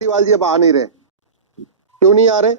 केजरीवाल जी अब आ नहीं रहे। क्यों नहीं आ रहे?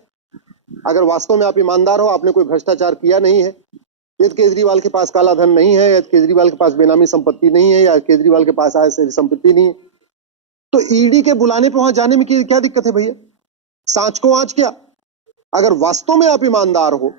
अगर वास्तव में आप ईमानदार हो, आपने कोई भ्रष्टाचार किया नहीं है, यदि केजरीवाल के पास काला धन नहीं है, यदि केजरीवाल के पास बेनामी संपत्ति नहीं है, या केजरीवाल के पास आय से संपत्ति नहीं है, तो ईडी के बुलाने पर वहां जाने में क्या दिक्कत है भैया? सांच को आंच क्या? अगर वास्तव में आप ईमानदार हो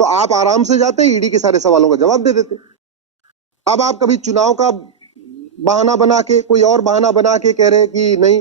तो आप आराम से जाते, ईडी के सारे सवालों का जवाब दे देते। अब आप कभी चुनाव का बहाना बना के, कोई और बहाना बना के कह रहे कि नहीं,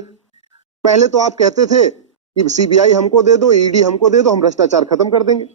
पहले तो आप कहते थे कि सीबीआई हमको दे दो, ईडी हमको दे दो, हम भ्रष्टाचार खत्म कर देंगे।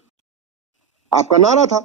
आपका नारा था।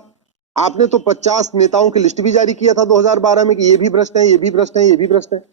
आपने तो 50 नेताओं की लिस्ट भी जारी किया था 2012 में कि ये भी भ्रष्ट हैं, ये भी भ्रष्ट हैं, ये भी भ्रष्ट हैं।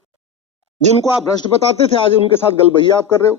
जिनको आप भ्रष्ट बताते थे, आज उनके साथ गलबैया आप कर रहे हो।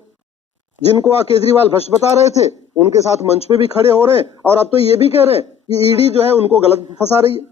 जिनको आप केजरीवाल भ्रष्ट बता रहे थे, उनके साथ मंच पे भी खड़े हो रहे हैं, और अब तो ये भी कह रहे हैं कि ईडी जो है उनको गलत फंसा रही है।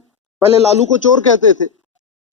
पहले लालू को चोर कहते थे,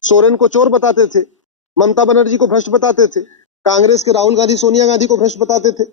सोरेन को चोर बताते थे, ममता बनर्जी को भ्रष्ट बताते थे, कांग्रेस के राहुल गांधी सोनिया गांधी को भ्रष्ट बताते थे,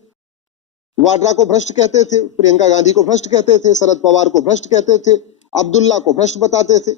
वाड्रा को भ्रष्ट कहते थे, प्रियंका गांधी को भ्रष्ट कहते थे, शरद पवार को भ्रष्ट कहते थे, अब्दुल्ला को भ्रष्ट बताते थे,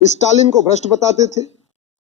स्टालिन को भ्रष्ट बताते थे।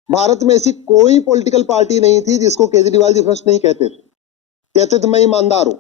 भारत में ऐसी कोई पॉलिटिकल पार्टी नहीं थी जिसको केजरीवाल जी भ्रष्ट नहीं कहते थे। कहते थे मैं ईमानदार हूं।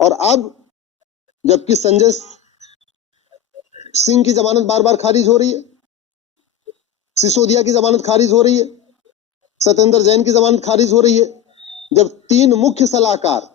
और अब जबकि संजय सिंह की जमानत बार बार खारिज हो रही है, सिसोदिया की जमानत खारिज हो रही है, सत्येंद्र जैन की जमानत खारिज हो रही है, जब 3 मुख्य सलाहकार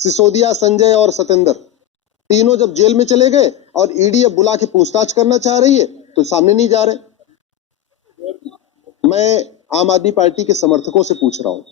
सिसोदिया, संजय और सत्येंद्र तीनों जब जेल में चले गए और ईडी अब बुला के पूछताछ करना चाह रही है, तो सामने नहीं जा रहे। मैं आम आदमी पार्टी के समर्थकों से पूछ रहा हूं,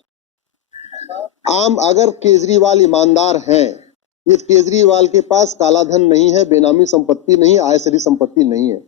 अगर केजरीवाल ईमानदार हैं, ये केजरीवाल के पास काला धन नहीं है, बेनामी संपत्ति नहीं, आय से संपत्ति नहीं है,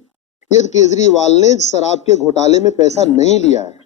यदि केजरीवाल ने शराब के घोटाले में पैसा नहीं लिया है,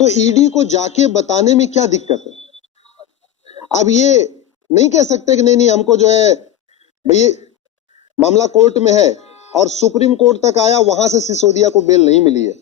तो ईडी को जाके बताने में क्या दिक्कत है? अब ये नहीं कह सकते कि नहीं हमको जो है भई मामला कोर्ट में है और सुप्रीम कोर्ट तक आया, वहां से सिसोदिया को बेल नहीं मिली है।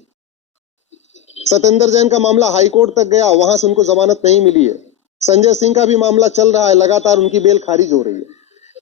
सत्येंद्र जैन का मामला हाई कोर्ट तक गया, वहां से उनको जमानत नहीं मिली है। संजय सिंह का भी मामला चल रहा है, लगातार उनकी बेल खारिज हो रही है।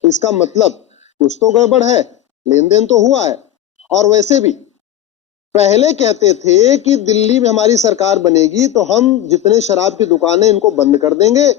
तो इसका मतलब कुछ तो गड़बड़ है, लेन देन तो हुआ है। और वैसे भी पहले कहते थे कि दिल्ली में हमारी सरकार बनेगी तो हम जितने शराब की दुकानें इनको बंद कर देंगे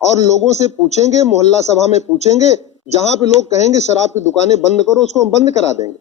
और लोगों से पूछेंगे, मोहल्ला सभा में पूछेंगे, जहां पे लोग कहेंगे शराब की दुकानें बंद करो, उसको हम बंद करा देंगे।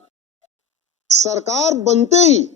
सरकार बनते ही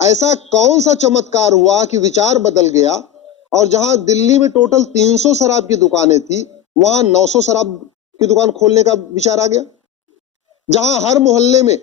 ऐसा कौन सा चमत्कार हुआ कि विचार बदल गया, और जहां दिल्ली में टोटल 300 शराब की दुकानें थी, वहां 900 शराब की दुकान खोलने का विचार आ गया। जहां हर मोहल्ले में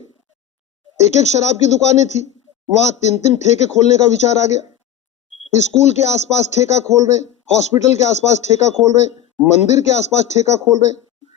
एक एक शराब की दुकानें थी, वहां 3-3 ठेके खोलने का विचार आ गया। स्कूल के आसपास ठेका खोल रहे, हॉस्पिटल के आसपास ठेका खोल रहे, मंदिर के आसपास ठेका खोल रहे।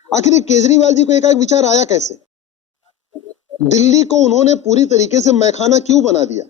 आखिर केजरीवाल जी को एकाएक विचार आया कैसे? दिल्ली को उन्होंने पूरी तरीके से मैखाना क्यों बना दिया?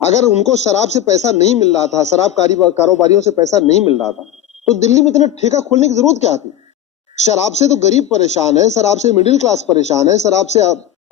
अगर उनको शराब से पैसा नहीं मिल रहा था, शराब कारोबारियों से पैसा नहीं मिल रहा था, तो दिल्ली में इतना ठेका खोलने की जरूरत क्या थी? शराब से तो गरीब परेशान है, शराब से मिडिल क्लास परेशान है, शराब से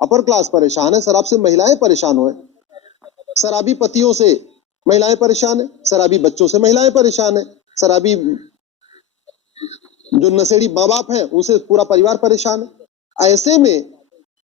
अपर क्लास परेशान है, शराब से महिलाएं परेशान हुए, शराबी पतियों से महिलाएं परेशान है, शराबी बच्चों से महिलाएं परेशान है, शराबी जो नशेड़ी माँ बाप हैं उनसे पूरा परिवार परेशान है। ऐसे में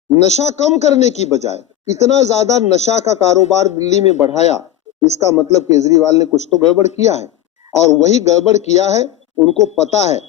नशा कम करने की बजाय इतना ज्यादा नशा का कारोबार दिल्ली में बढ़ाया, इसका मतलब केजरीवाल ने कुछ तो गड़बड़ किया है। और वही गड़बड़ किया है, उनको पता है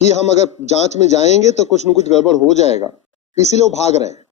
कि हम अगर जांच में जाएंगे तो कुछ न कुछ गड़बड़ हो जाएगा, इसीलिए वो भाग रहे हैं।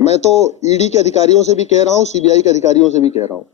मैं तो ईडी के अधिकारियों से भी कह रहा हूं, सीबीआई के अधिकारियों से भी कह रहा हूं,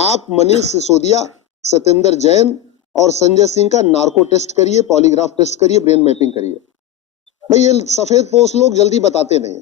आप मनीष सिसोदिया, सत्येंद्र जैन और संजय सिंह का नार्को टेस्ट करिए, पॉलीग्राफ टेस्ट करिए, ब्रेन मैपिंग करिए। भाई ये सफेद पोस्ट लोग जल्दी बताते नहीं,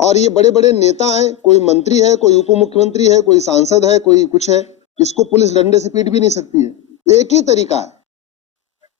और ये बड़े बड़े नेता हैं, कोई मंत्री है, कोई उप मुख्यमंत्री है, कोई सांसद है, कोई कुछ है, इसको पुलिस डंडे से पीट भी नहीं सकती है। एक ही तरीका है,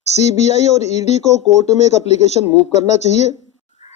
सीबीआई और ईडी को कोर्ट में एक एप्लीकेशन मूव करना चाहिए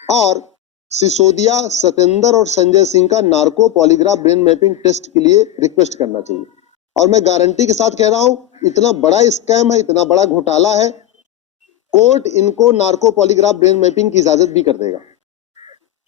और सिसोदिया, सत्येंद्र और संजय सिंह का narco polygraph brain mapping test के लिए रिक्वेस्ट करना चाहिए। और मैं गारंटी के साथ कह रहा हूं, इतना बड़ा स्कैम है, इतना बड़ा घोटाला है, कोर्ट इनको नार्को पॉलीग्राफ ब्रेन मैपिंग की इजाजत भी कर देगा।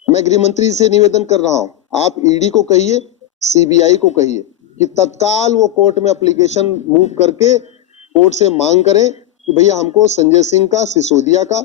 मैं गृह मंत्री से निवेदन कर रहा हूं, आप ईडी को कहिए, सीबीआई को कहिए कि तत्काल वो कोर्ट में एप्लीकेशन मूव करके कोर्ट से मांग करें कि भैया हमको संजय सिंह का, सिसोदिया का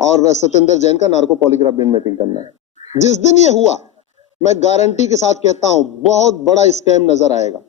और सत्येंद्र जैन का नार्को पॉलीग्राफ ब्रेन मैपिंग करना है। जिस दिन ये हुआ, मैं गारंटी के साथ कहता हूं बहुत बड़ा स्कैम नजर आएगा।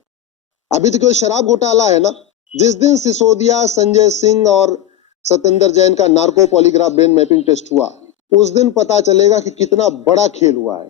अभी तो केवल शराब घोटाला है ना, जिस दिन सिसोदिया, संजय सिंह और सत्येंद्र जैन का narco polygraph brain mapping test हुआ, उस दिन पता चलेगा कि कितना बड़ा खेल हुआ है,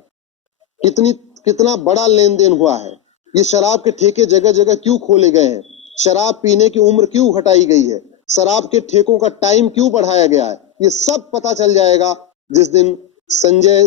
कितना बड़ा लेन देन हुआ है। ये शराब के ठेके जगह जगह क्यों खोले गए हैं, शराब पीने की उम्र क्यों घटाई गई है, शराब के ठेकों का टाइम क्यों बढ़ाया गया है, ये सब पता चल जाएगा जिस दिन संजय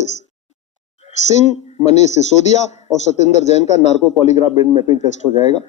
सिंह, मनीष सिसोदिया और सत्येंद्र जैन का narco polygraph brain mapping test हो जाएगा।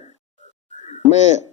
मैं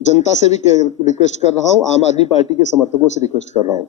जनता से भी रिक्वेस्ट कर रहा हूं, आम आदमी पार्टी के समर्थकों से रिक्वेस्ट कर रहा हूं,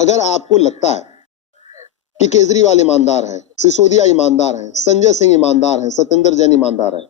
अगर आपको लगता है कि केजरीवाल ईमानदार है, सिसोदिया ईमानदार है, संजय सिंह ईमानदार है, सत्येंद्र जैन ईमानदार है,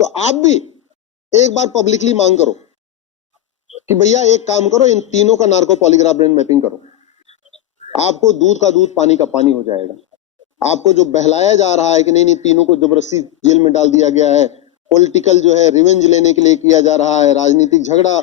तो आप भी एक बार पब्लिकली मांग करो कि भैया एक काम करो, इन तीनों का नार्को पॉलीग्राफ ब्रेन मैपिंग करो। आपको दूध का दूध, पानी का पानी हो जाएगा। आपको जो बहलाया जा रहा है कि नहीं तीनों को जबरदस्ती जेल में डाल दिया गया है, पॉलिटिकल जो है रिवेंज लेने के लिए किया जा रहा है, राजनीतिक झगड़ा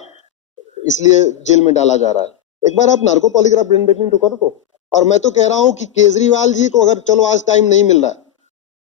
इसलिए जेल में डाला जा रहा है, एक बार आप नार्को पॉलीग्राफ ब्रेन मैपिंग तो करो तो। और मैं तो कह रहा हूं कि केजरीवाल जी को, अगर चलो आज टाइम नहीं मिल रहा है,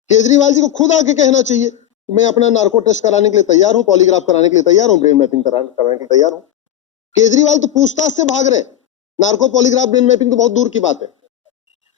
केजरीवाल जी को खुद आके कहना चाहिए, मैं अपना नार्को टेस्ट कराने के लिए तैयार हूं, पॉलीग्राफ कराने के लिए तैयार हूं, ब्रेन मैपिंग कराने के लिए तैयार हूं। केजरीवाल तो पूछताछ से भाग रहे, नार्को पॉलीग्राफ ब्रेन मैपिंग तो बहुत दूर की बात है।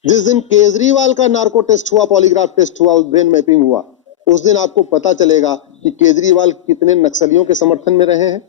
जिस दिन केजरीवाल का नार्को टेस्ट हुआ, पॉलीग्राफ टेस्ट हुआ, ब्रेन मैपिंग हुआ, उस दिन आपको पता चलेगा कि केजरीवाल कितने नक्सलियों के समर्थन में रहे हैं,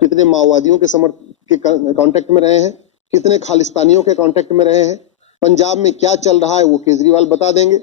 कितने माओवादियों के कांटेक्ट में रहे हैं, कितने खालिस्तानियों के कांटेक्ट में रहे हैं। पंजाब में क्या चल रहा है वो केजरीवाल बता देंगे,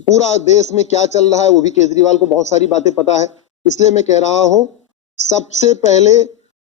पूरा देश में क्या चल रहा है वो भी केजरीवाल को बहुत सारी बातें पता है। इसलिए मैं कह रहा हूं, सबसे पहले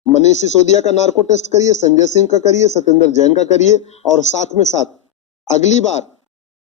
मनीष सिसोदिया का नार्को टेस्ट करिए, संजय सिंह का करिए, सत्येंद्र जैन का करिए, और साथ में साथ अगली बार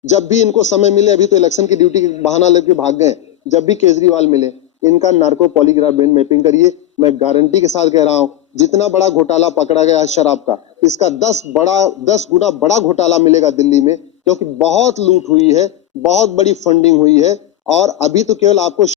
जब भी इनको समय मिले, अभी तो इलेक्शन की ड्यूटी के बहाना लेके भाग गए, जब भी केजरीवाल मिले इनका नार्को पॉलीग्राफ ब्रेन मैपिंग करिए। मैं गारंटी के साथ कह रहा हूं, जितना बड़ा घोटाला पकड़ा गया है शराब का, इसका 10 गुना बड़ा घोटाला मिलेगा दिल्ली में, क्योंकि बहुत लूट हुई है, बहुत बड़ी फंडिंग हुई है। और अभी तो केवल आपको